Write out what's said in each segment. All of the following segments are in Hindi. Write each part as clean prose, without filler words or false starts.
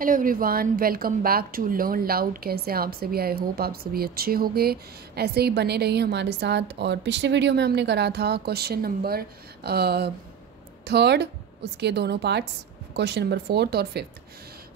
Hello everyone, welcome back to Learn Loud. कैसे आप सभी? आई होप आप सभी अच्छे होंगे। ऐसे ही बने रहिए हमारे साथ। और पिछले वीडियो में हमने करा था क्वेश्चन नंबर 3, उसके दोनों पार्ट्स, क्वेश्चन नंबर 4 और 5।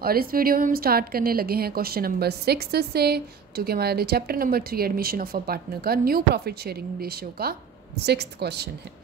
और इस वीडियो में हम स्टार्ट करने लगे हैं क्वेश्चन नंबर 6 से, जो कि हमारे chapter number 3 admission of a partner का न्यू प्रॉफिट शेयरिंग रेशियो का 6th क्वेश्चन है।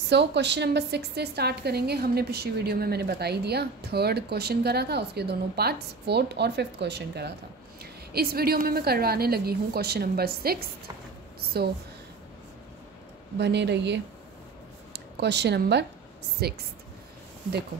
सो क्वेश्चन नंबर 6 से स्टार्ट करेंगे। हमने पिछली वीडियो में मैंने बता ही दिया, 3rd क्वेश्चन करा था, उसके दोनों पार्ट्स 4th और 5th क्वेश्चन करा था। इस वीडियो में मैं करवाने लगी हूँ क्वेश्चन नंबर 6। सो बने रहिए। क्वेश्चन नंबर 6 देखो,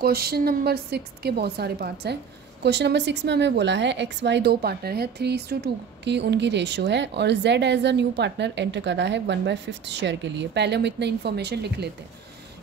क्वेश्चन नंबर 6 के बहुत सारे पार्ट्स हैं। क्वेश्चन नंबर 6 में हमें बोला है XY 2 पार्टनर है, 3:2 की उनकी रेशियो है और Z as a new partner enter कर रहा है 1/5 शेयर के लिए। पहले हम इतना इन्फॉर्मेशन लिख लेते हैं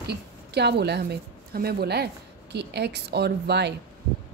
कि क्या बोला है हमें बोला है कि X और Y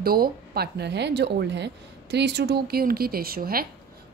2 पार्टनर हैं जो ओल्ड हैं, 3:2 की उनकी रेशियो है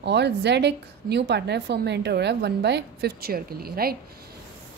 और Z एक न्यू पार्टनर फर्म में एंटर हो रहा है 1/5 शेयर के लिए, राइट।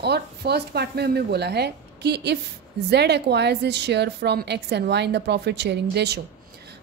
और फर्स्ट पार्ट में हमें बोला है कि if Z acquires is share from X and Y in the profit sharing ratio,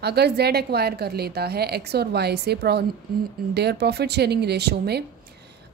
अगर Z एक्वायर कर लेता है X और Y से देयर प्रॉफिट शेयरिंग रेशो में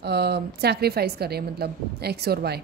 सैक्रिफाइस कर रहे हैं, मतलब X और Y।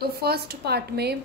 तो फर्स्ट पार्ट में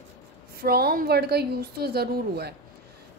फ्रॉम वर्ड का यूज़ तो ज़रूर हुआ है,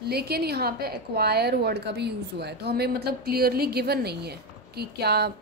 लेकिन यहाँ पे एक्वायर वर्ड का भी यूज़ हुआ है, तो हमें मतलब क्लियरली गिवन नहीं है कि क्या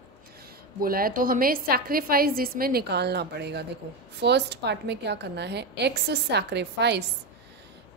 बोला है, तो हमें सैक्रिफाइस जिसमें निकालना पड़ेगा। देखो फर्स्ट पार्ट में क्या करना है, X सैक्रिफाइस,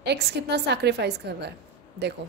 X कितना सैक्रिफाइस कर रहा है, देखो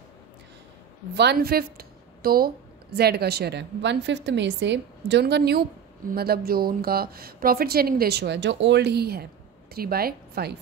1/5 तो Z का शेयर है। 1/5 में से जो उनका न्यू मतलब जो उनका प्रॉफिट शेयरिंग रेशो है जो ओल्ड ही है 3/5,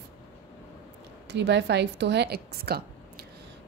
3/5 तो है X का,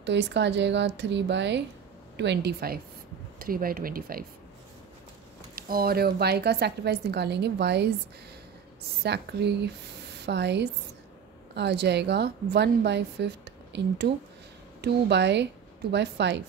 तो इसका आ जाएगा 3/25, 3/25। और Y का सैक्रिफाइस निकालेंगे, Y's सैक्रिफाइस आ जाएगा 1/5 इंटू 2/5,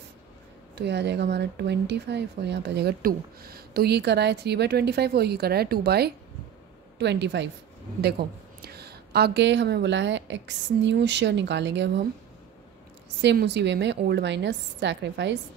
तो ये आ जाएगा हमारा 25 और यहाँ पे आ जाएगा 2। तो ये करा है 3/25 और ये करा है 2/25। देखो आगे हमें बोला है X न्यू शेयर निकालेंगे। अब हम सेम उसी वे में, ओल्ड माइनस सैक्रिफाइस।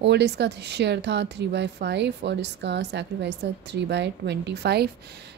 ओल्ड इसका शेयर था 3/5 और इसका सैक्रिफाइस था 3/25।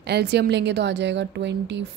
एलसीएम लेंगे तो आ जाएगा 25,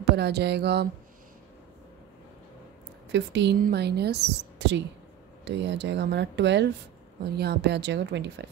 ऊपर आ जाएगा 15 माइनस 3, तो ये आ जाएगा हमारा 12 और यहाँ पे आ जाएगा 25।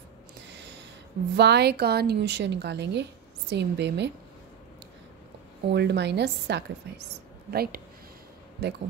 Y का न्यू शेयर निकालेंगे सेम वे में, ओल्ड माइनस सैक्रिफाइस, राइट। देखो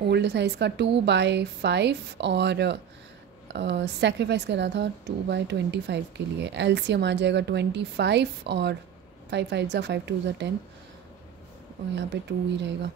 ओल्ड था इसका 2/5 और सैक्रिफाइस करा था 2/25 के लिए। एलसीएम आ जाएगा 25 और 5 5 ज़ा 5 2 ज़ा 10 और यहाँ पे 2 ही रहेगा।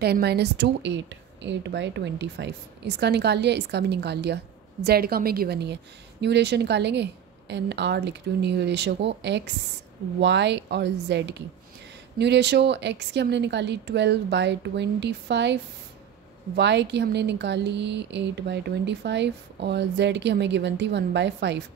10 माइनस 2 8, 8/25। इसका निकाल लिया, इसका भी निकाल लिया। Z का हमें गिवन ही है। न्यू रेशो निकालेंगे, NR लिख रही हूँ न्यू रेशो को, X Y और Z की। न्यू रेशो X की हमने निकाली 12/25, Y की हमने निकाली 8/25 और Z की हमें गिवन थी 1/5।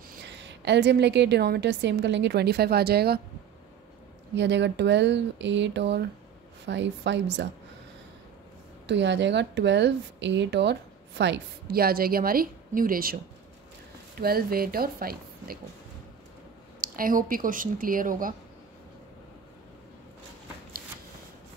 एलसीएम लेके डिनोमिनेटर सेम कर लेंगे, 25 आ जाएगा, यह आ जाएगा 12, 8 और 5 5 ज़ा, तो यह आ जाएगा 12, 8 और 5। यह आ जाएगी हमारी न्यू रेशो 12, 8 और 5। देखो आई होप ये क्वेश्चन क्लियर होगा।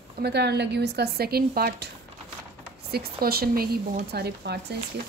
तो मैं कराने लगी हूँ इसका सेकंड पार्ट। 6th क्वेश्चन में ही बहुत सारे पार्ट्स हैं इसके,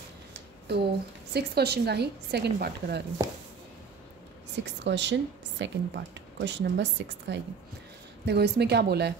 तो 6th क्वेश्चन का ही सेकंड पार्ट करा रही हूँ। 6th question second part, question number 6 का ही। देखो इसमें क्या बोला है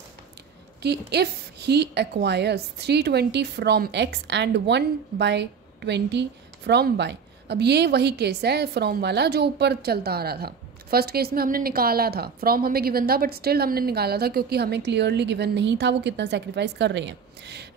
कि if he acquires 320 from X and 1/20 from Y। अब ये वही केस है फ्रॉम वाला जो ऊपर चलता आ रहा था। फर्स्ट केस में हमने निकाला था, फ्रॉम हमें गिवन था बट स्टिल हमने निकाला था क्योंकि हमें क्लियरली गिवन नहीं था वो कितना सेक्रीफाइस कर रहे हैं,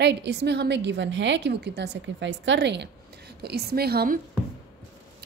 राइट। इसमें हमें गिवन है कि वो कितना सेक्रीफाइस कर रहे हैं, तो इसमें हम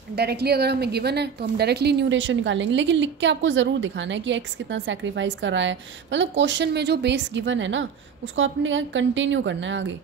डायरेक्टली, अगर हमें गिवन है तो हम डायरेक्टली न्यू रेशियो निकालेंगे, लेकिन लिख के आपको ज़रूर दिखाना है कि X कितना सैक्रिफाइस कर रहा है। मतलब क्वेश्चन में जो बेस गिवन है ना, उसको आपने कंटिन्यू करना है आगे।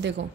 देखो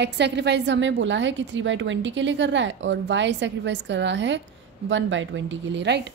X सैक्रिफाइस हमें बोला है कि 3/20 के लिए कर रहा है और Y सैक्रिफाइस कर रहा है 1/20 के लिए, राइट।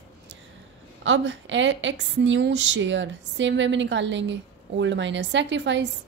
अब x new share same way में निकाल लेंगे, ओल्ड माइनस सैक्रिफाइस,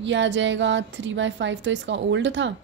ये आ जाएगा 3/5, तो इसका ओल्ड था,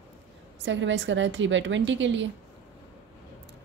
सैक्रिफाइस कर रहा है 3/20 के लिए,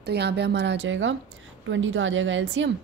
तो यहाँ पे हमारा आ जाएगा 20, तो आ जाएगा एलसीएम,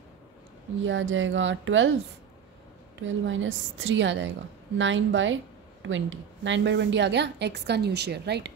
ये आ जाएगा 12 माइनस 3 आ जाएगा 9/20, 9/20 आ गया एक्स का न्यू शेयर, राइट।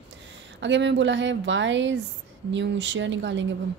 आगे मैंने बोला है वाइज न्यू शेयर निकालेंगे अब हम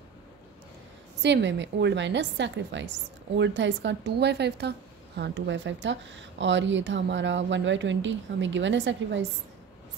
सेम वे में, ओल्ड माइनस सैक्रिफाइस, ओल्ड था इसका 2/5 था, हाँ 2/5 था, और ये था हमारा 1/20, हमें गिवन है सैक्रिफाइस,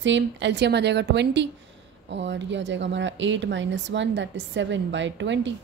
सेम एलसीएम आ जाएगा 20, और ये आ जाएगा हमारा 8 - 1 दैट इज 7/20,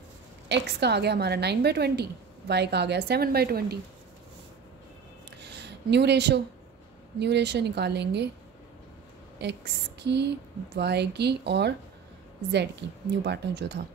एक्स का आ गया हमारा 9/20, वाई का आ गया 7/20। न्यू रेशो निकालेंगे एक्स की, वाई की और जेड की, न्यू पार्टनर जो था।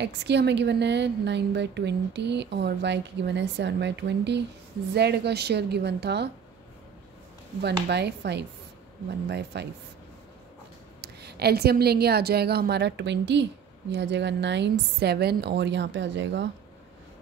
एक्स की हमें गिवन है 9/20 और वाई की गिवन है 7/20, जेड का शेयर गिवन था 1/5। एलसीएम लेंगे, आ जाएगा हमारा 20, ये आ जाएगा 9, 7 और यहाँ पे आ जाएगा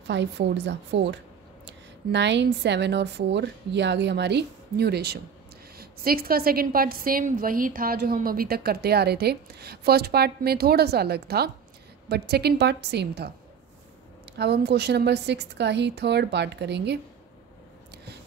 5 4 9, 7 और 4, ये आ गई हमारी न्यू रेशो। 6 का सेकंड पार्ट सेम वही था जो हम अभी तक करते आ रहे थे, फर्स्ट पार्ट में थोड़ा सा अलग था बट सेकंड पार्ट सेम था। अब हम क्वेश्चन नंबर 6 का ही थर्ड पार्ट करेंगे।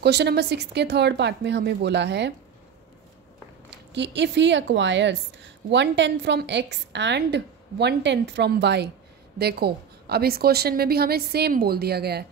क्वेश्चन नंबर 6 के थर्ड पार्ट में हमें बोला है कि if he acquires 1/10 from X and 1/10 from Y. देखो अब इस क्वेश्चन में भी हमें सेम बोल दिया गया है,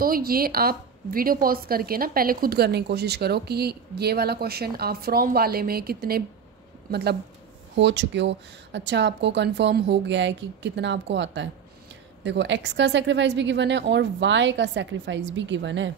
तो ये आप वीडियो पॉज करके ना पहले खुद करने की कोशिश करो कि ये वाला क्वेश्चन आप फ्रॉम वाले में कितने मतलब हो चुके हो, अच्छा आपको कंफर्म हो गया है कि कितना आपको आता है। देखो एक्स का सेक्रीफाइस भी गिवन है और वाई का सेक्रीफाइस भी गिवन है।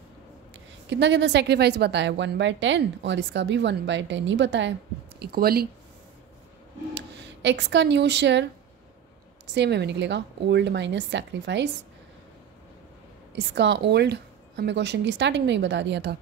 कितना कितना सेक्रीफाइस बताया, 1/10 और इसका भी 1/10 ही बताया इक्वली। एक्स का न्यू शेयर सेम वे में निकलेगा, ओल्ड माइनस सेक्रीफाइस। इसका ओल्ड हमें क्वेश्चन की स्टार्टिंग में ही बता दिया था,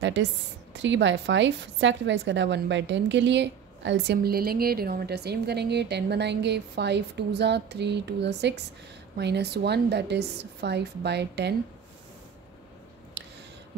दैट इज़ 3/5, सेक्रीफाइस करा 1/10 के लिए। एलसीएम ले लेंगे, डिनोमिनेटर सेम करेंगे, 10 बनाएंगे, 5 2 3 2 6 -1 that is 5/10।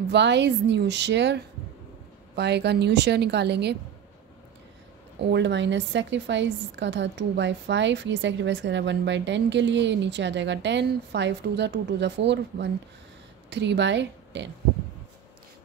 Y's new share, Y का न्यू शेयर निकालेंगे, ओल्ड माइनस सेक्रीफाइस का था 2/5, ये सेक्रीफाइस कर रहा है 1/10 के लिए, नीचे आ जाएगा 10, 5 2 2 2 4 1 3/10,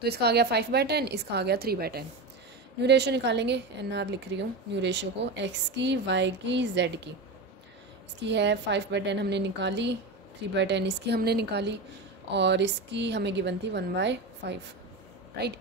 तो इसका आ गया 5/10, इसका आ गया 3/10। न्यू रेशो निकालेंगे, एनआर लिख रही हूँ न्यू रेशो को, एक्स की, वाई की, जेड की। इसकी है 5/10 हमने निकाली, 3/10 इसकी हमने निकाली और इसकी हमें गिवन थी 1/5, राइट।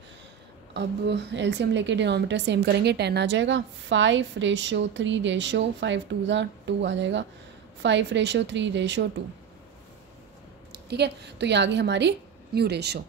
अब एलसीएम लेके डिनोमिनेटर सेम करेंगे, 10 आ जाएगा, 5:3 5 2 2 आ जाएगा, 5:3 ठीक है। तो ये आ गई हमारी न्यू रेशो।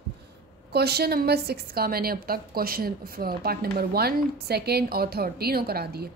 क्वेश्चन नंबर 6 का मैंने अब तक क्वेश्चन पार्ट नंबर 1, सेकेंड और थर्ड तीनों करा दिए।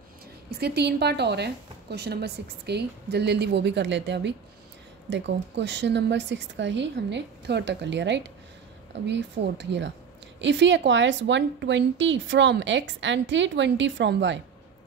इसके 3 पार्ट और हैं क्वेश्चन नंबर 6 के ही, जल्दी जल्दी वो भी कर लेते हैं। अभी देखो क्वेश्चन नंबर 6 का ही हमने थर्ड तक कर लिया, राइट। अभी फोर्थ ये रहा, if he acquires 120 from X and 320 from Y.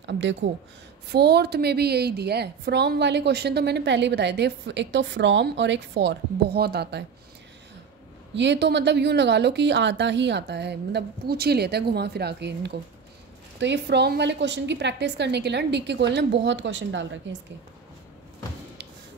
अब देखो फोर्थ में भी यही दिया है, फ्रॉम वाले क्वेश्चन तो मैंने पहले ही बताए थे, एक तो फ्रॉम और एक फॉर बहुत आता है। ये तो मतलब यूँ लगा लो कि आता ही आता है, मतलब पूछ ही लेते हैं घुमा फिरा के इनको। तो ये फ्रॉम वाले क्वेश्चन की प्रैक्टिस करने के लिए डी के गोल ने बहुत क्वेश्चन डाल रखे हैं इसके।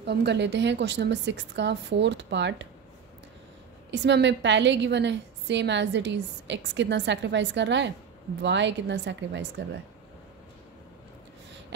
हम कर लेते हैं क्वेश्चन नंबर 6 का फोर्थ पार्ट। इसमें हमें पहले गिवन है same as it is, X कितना सेक्रीफाइस कर रहा है, वाई कितना सेक्रीफाइस कर रहा है।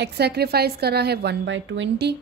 एक्स सेक्रीफाइस कर रहा है 1/20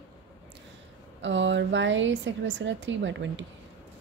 और वाई सेक्रीफाइस कर रहा है 3/20,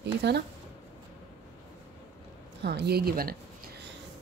यही था ना, हाँ ये गिवन है।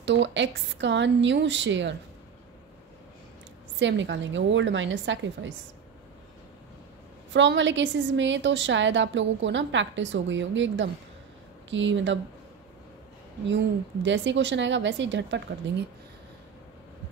तो एक्स का न्यू शेयर सेम निकालेंगे, ओल्ड माइनस सेक्रीफाइस। फ्रॉम वाले केसेस में तो शायद आप लोगों को ना प्रैक्टिस हो गई होगी एकदम, कि मतलब यूँ जैसे ही क्वेश्चन आएगा वैसे ही झटपट कर देंगे।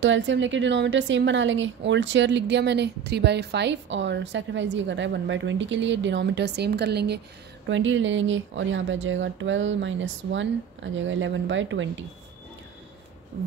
तो एलसीएम लेके डिनोमिनेटर सेम बना लेंगे, ओल्ड शेयर लिख दिया मैंने 3/5 और सेक्रीफाइस ये कर रहा है 1/20 के लिए, डिनोमिनेटर सेम कर लेंगे, 20 ले लेंगे और यहाँ पे आ जाएगा 12 - 1 आ जाएगा 11/20।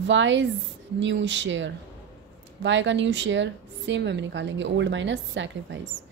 वाइज न्यू शेयर, वाई का न्यू शेयर सेम वे में निकालेंगे, ओल्ड माइनस सेक्रीफाइस।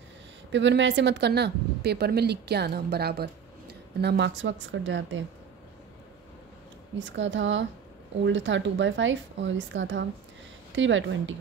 पेपर में ऐसे मत करना, पेपर में लिख के आना बराबर, वरना मार्क्स वार्क्स कट जाते हैं। इसका था ओल्ड था 2/5 और इसका था 3/20।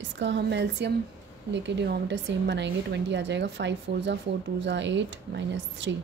इसका हम एलसीएम लेके डिनोमिनेटर सेम बनाएंगे, 20 आ जाएगा, 5 4 ज़ा 4 2 ज़ा 8 -3,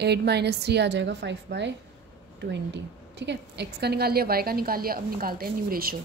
8 -3 आ जाएगा 5/20। ठीक है, एक्स का निकाल लिया, वाई का निकाल लिया। अब निकालते हैं न्यू रेशो।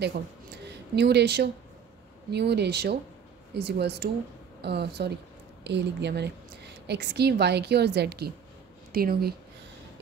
देखो new ratio is equals to, sorry a लिख दिया मैंने, एक्स की, वाई की और जेड की, तीनों की।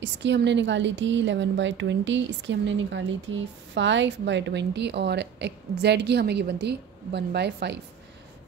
इसकी हमने निकाली थी 11/20, इसकी हमने निकाली थी 5/20 और जेड की हमें गिवन थी 1/5।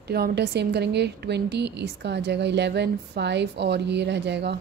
डिनोमिनेटर सेम करेंगे, 20, इसका आ जाएगा 11, 5 और ये रह जाएगा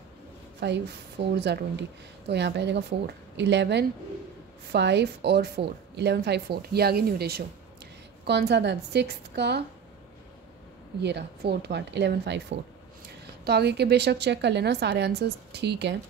5 4 ज़ा 20, तो यहाँ पे आ जाएगा 4, 11 5 और 4, 11 5 4, ये आ गई न्यू रेशो। कौन सा था? 6 का ये रहा 4th पार्ट, 11 5 4। तो आगे के बेशक चेक कर लेना, सारे आंसर्स ठीक हैं।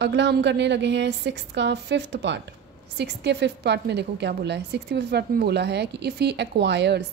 अगला हम करने लगे हैं 6th का 5th पार्ट। 6th के 5th पार्ट में देखो क्या बोला है। 6th के 5th पार्ट में बोला है कि if he acquires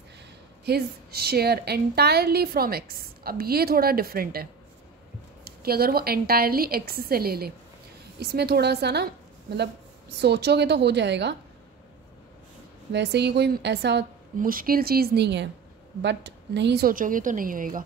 his share entirely from x. अब ये थोड़ा डिफरेंट है कि अगर वो एंटायरली एक्स से ले ले, इसमें थोड़ा सा ना मतलब सोचोगे तो हो जाएगा, वैसे ये कोई ऐसा मुश्किल चीज़ नहीं है, बट नहीं सोचोगे तो नहीं होएगा।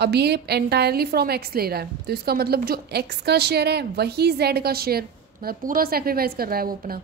अब ये एंटायरली फ्रॉम एक्स ले रहा है, तो इसका मतलब जो एक्स का शेयर है वही जेड का शेयर, मतलब पूरा सेक्रीफाइस कर रहा है वो अपना।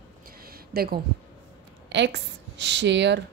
देखो एक्स शेयर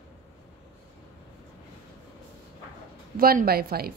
1/5,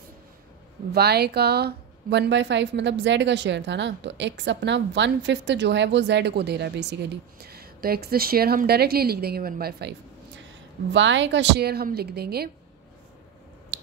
वाई का 1/5 मतलब जेड का शेयर था ना, तो एक्स अपना 1/5 जो है वो जेड को दे रहा है बेसिकली। तो एक्स शेयर हम डायरेक्टली लिख देंगे 1/5, वाई का शेयर हम लिख देंगे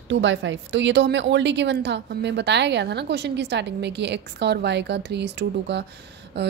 2/5। तो ये तो हमें ओल्ड ही गिवन था, हमें बताया गया था ना क्वेश्चन की स्टार्टिंग में कि एक्स का और वाई का 3:2 का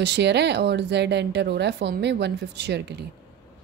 शेयर है और जेड एंटर हो रहा है फर्म में 1/5 शेयर के लिए।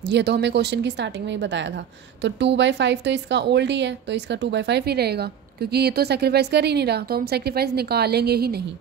ये तो हमें क्वेश्चन की स्टार्टिंग में ही बताया था। तो 2/5 तो इसका ओल्ड ही है, तो इसका 2/5 ही रहेगा, क्योंकि ये तो सेक्रीफाइस कर ही नहीं रहा, तो हम सेक्रीफाइस निकालेंगे ही नहीं।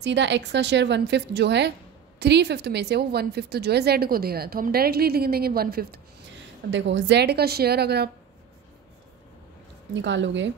सीधा एक्स का शेयर 1/5 जो है 3/5 में से वो 1/5 जो है जेड को दे रहा है, तो हम डायरेक्टली लिख देंगे 1/5। अब देखो जेड का शेयर अगर आप निकालोगे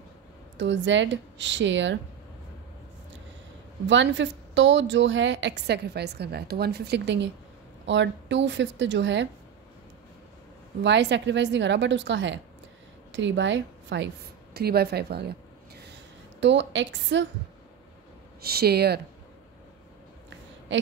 तो जेड शेयर 1/5 तो जो है एक्स सेक्रीफाइस कर रहा है, तो 1/5 लिख देंगे, और 2/5 जो है वाई सेक्रीफाइस नहीं कर रहा बट उसका है 3/5 आ गया। तो x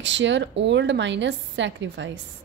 share old minus sacrifice,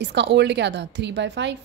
इसका ओल्ड क्या था 3/5।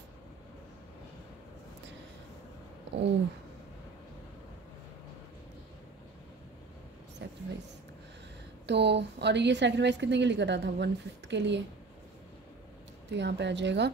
ओह सेक्रीफाइस, तो और ये सेक्रीफाइस कितने के लिए कर रहा था 1/5 के लिए, तो यहाँ पे आ जाएगा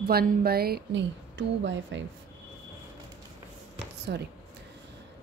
2/5, सॉरी।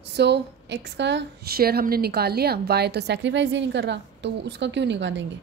सो एक्स का शेयर हमने निकाल लिया, वाई तो सेक्रीफाइस ही नहीं कर रहा, तो उसका क्यों निकालेंगे,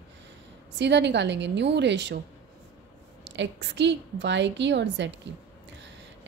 सीधा निकालेंगे न्यू रेशो एक्स की, वाई की और जेड की।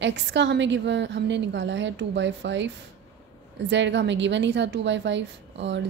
एक्स का हमने निकाला है 2/5, जेड का हमें गिवन ही था 2/5 और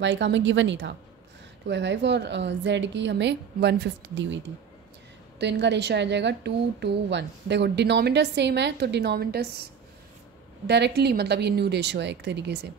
वाई का हमें गिवन ही था 2/5 और जेड की हमें 1/5 दी हुई थी। तो इनका रेशियो आ जाएगा 2:1। देखो डिनोमिनेटर सेम है, तो डिनोमिनेटर्स डायरेक्टली मतलब ये न्यू रेशियो है एक तरीके से।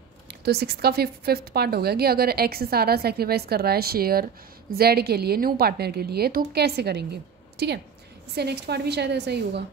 तो 6 का 5th पार्ट हो गया कि अगर एक्स सारा सेक्रीफाइस कर रहा है शेयर जेड के लिए, न्यू पार्टनर के लिए, तो कैसे करेंगे। ठीक है, इससे नेक्स्ट पार्ट भी शायद ऐसा ही होगा,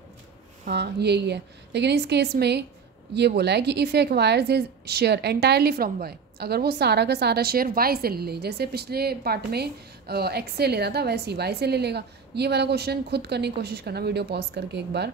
हाँ यही है। लेकिन इस केस में ये बोला है कि if acquires his share entirely from Y, अगर वो सारा का सारा शेयर वाई से ले ले, जैसे पिछले पार्ट में एक्स से ले रहा था वैसे ही वाई से ले लेगा। ये वाला क्वेश्चन खुद करने की कोशिश करना, वीडियो पॉज करके एक बार,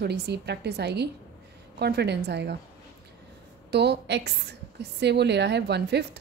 थोड़ी सी प्रैक्टिस आएगी, कॉन्फिडेंस आएगा। तो एक्स से वो ले रहा है 1/5,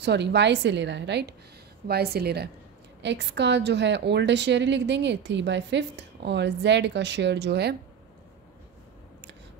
सॉरी वाई से ले रहा है, राइट, वाई से ले रहा है। एक्स का जो है ओल्ड शेयर ही लिख देंगे 3/5 और जेड का शेयर जो है वो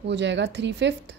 हो जाएगा 3/5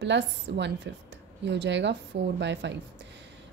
प्लस 1/5, ये हो जाएगा 4/5।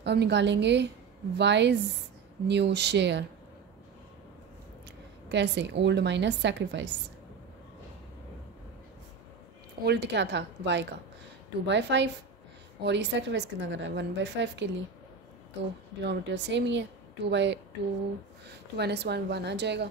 अब निकालेंगे वाइज न्यू शेयर, कैसे, ओल्ड माइनस सेक्रीफाइस। ओल्ड क्या था वाई का 2/5 और ये सेक्रीफाइस कितना कर रहा है 1/5 के लिए, तो डिनोमिनेटर सेम ही है, 2/2 2 - 1 आ जाएगा।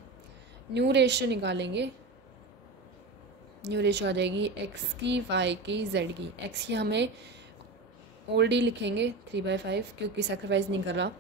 न्यू रेशियो निकालेंगे, न्यू रेशियो आ जाएगी एक्स की, वाई की, जेड की। एक्स की हमें ओल्ड ही लिखेंगे 3/5 क्योंकि सेक्रीफाइस नहीं कर रहा।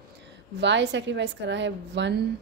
वाई सेक्रीफाइस कर रहा है 1,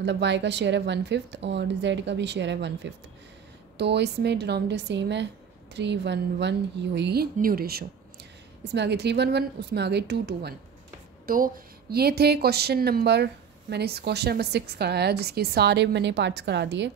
मतलब वाई का शेयर है 1/5 और जेड का भी शेयर है 1/5। तो इसमें डिनोमिनेटर सेम है, 3/1 ही होगी न्यू रेशो। इसमें आ गई 3/1, उसमें आ गई 2/1। तो ये थे क्वेश्चन नंबर, मैंने क्वेश्चन नंबर 6 कराया जिसके सारे मैंने पार्ट्स करा दिए।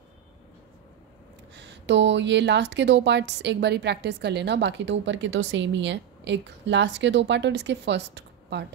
तो ये लास्ट के 2 पार्ट्स एक बार ही प्रैक्टिस कर लेना, बाकी तो ऊपर के तो सेम ही है, एक लास्ट के 2 पार्ट और इसके फर्स्ट पार्ट,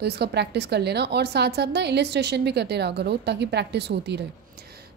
तो इसका प्रैक्टिस कर लेना। और साथ साथ ना इलस्ट्रेशन भी करते रहा करो ताकि प्रैक्टिस होती रहे।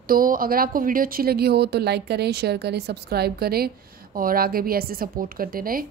तो अगर आपको वीडियो अच्छी लगी हो तो लाइक करें, शेयर करें, सब्सक्राइब करें और आगे भी ऐसे सपोर्ट करते रहें।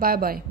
Bye bye.